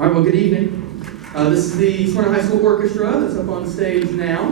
All right, well, good evening. This is the Smyrna High School Orchestra that's up on stage now.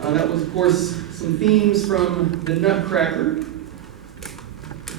That was, of course, some themes from the Nutcracker.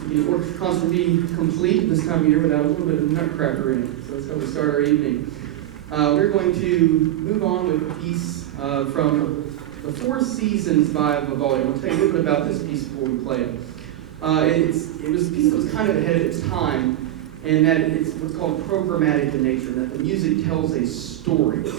The orchestra concert would be complete this time of year without a little bit of Nutcracker in it. So that's how we start our evening. We're going to move on with a piece from the Four Seasons by Vivaldi. I'll tell you a little bit about this piece before we play it. It was a piece that was kind of ahead of its time, and that it's what's called programmatic in nature, that the music tells a story.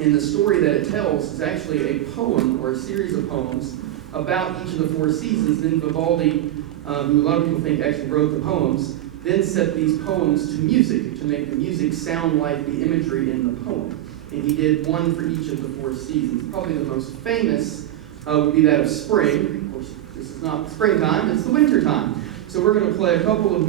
And the story that it tells is actually a poem or a series of poems about each of the four seasons. Then Vivaldi, who a lot of people think actually wrote the poems, then set these poems to music to make the music sound like the imagery in the poem. And he did one for each of the four seasons. Probably the most famous would be that of spring. Of course, this is not springtime, it's the winter time. So we're going to play a couple of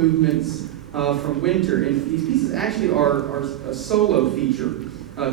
movements from winter. And these pieces actually are a solo feature,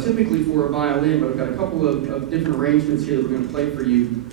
typically for a violin, but I've got a couple of different arrangements here that we're going to play for you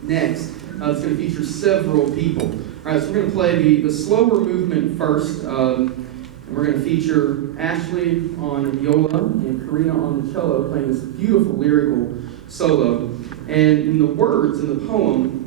next. It's going to feature several people. All right, so we're going to play the slower movement first. And we're going to feature Ashley on the viola and Karina on the cello, playing this beautiful lyrical solo. And in the words in the poem,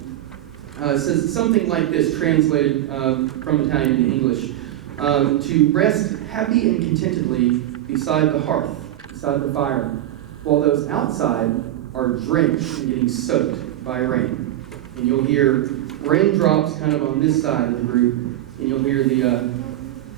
it says something like this, translated from Italian to English. To rest happy and contentedly beside the hearth, beside the fire, while those outside are drenched and getting soaked by rain. And you'll hear raindrops kind of on this side of the group, and you'll hear the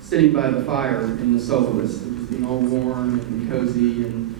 sitting by the fire in the soloist, which is being all warm and cozy and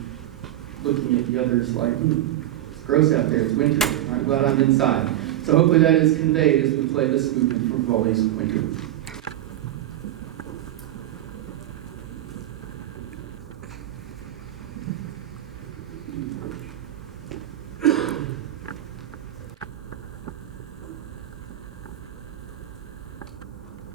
looking at the others like, it's gross out there, it's winter. I'm glad I'm inside. So hopefully that is conveyed as we play this movement from Vivaldi's Winter.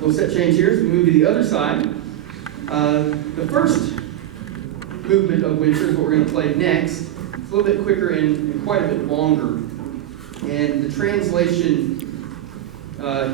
We'll set change here as we move to the other side. The first movement of Winter is what we're going to play next. It's a little bit quicker and quite a bit longer. And the translation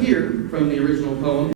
here from the original poem